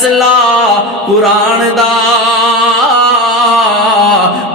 फैसला कुरान दा,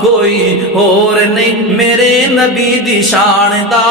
कोई होर नहीं मेरे नबी दी शान दा,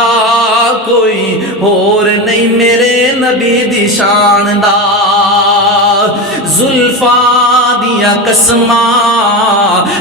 कोई होर नहीं मेरे नबी दी शान दा। जुल्फा दिया कसमा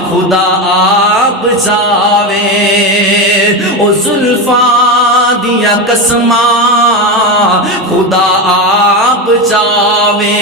खुदा आप जावे, ओ जुल्फा दिया कसमा खुदा आप जावे।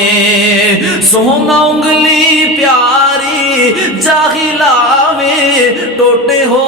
सोहना उंगली प्यारी जाहिलावे, टोटे हो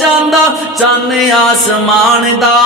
जांदा चाने आसमान दा,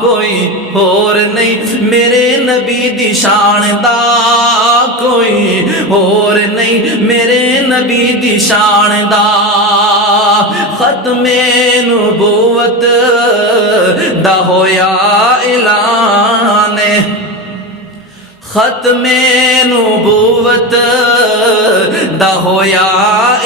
कोई होर नहीं मेरे नबी दी शान दा, कोई होर नहीं मेरे नबी दी शान दा। खत्मे नबूवत दा होया ऐलान, खत्मे नबूवत दा होया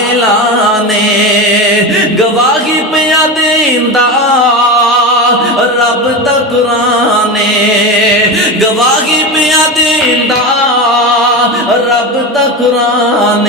ऐलान, गवाही पिया देंदा रब दा कुरान, गवाही पिया देंदा रब दा कुरान।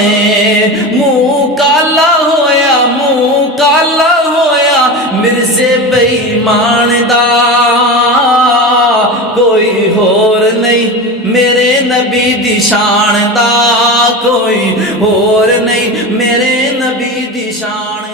मुंह काला होया, मुंह काला होया मिर्ज़े बेईमान दा, कोई होर नहीं मेरे नबी दी शान दा, कोई होर नहीं मेरे नबी दी शान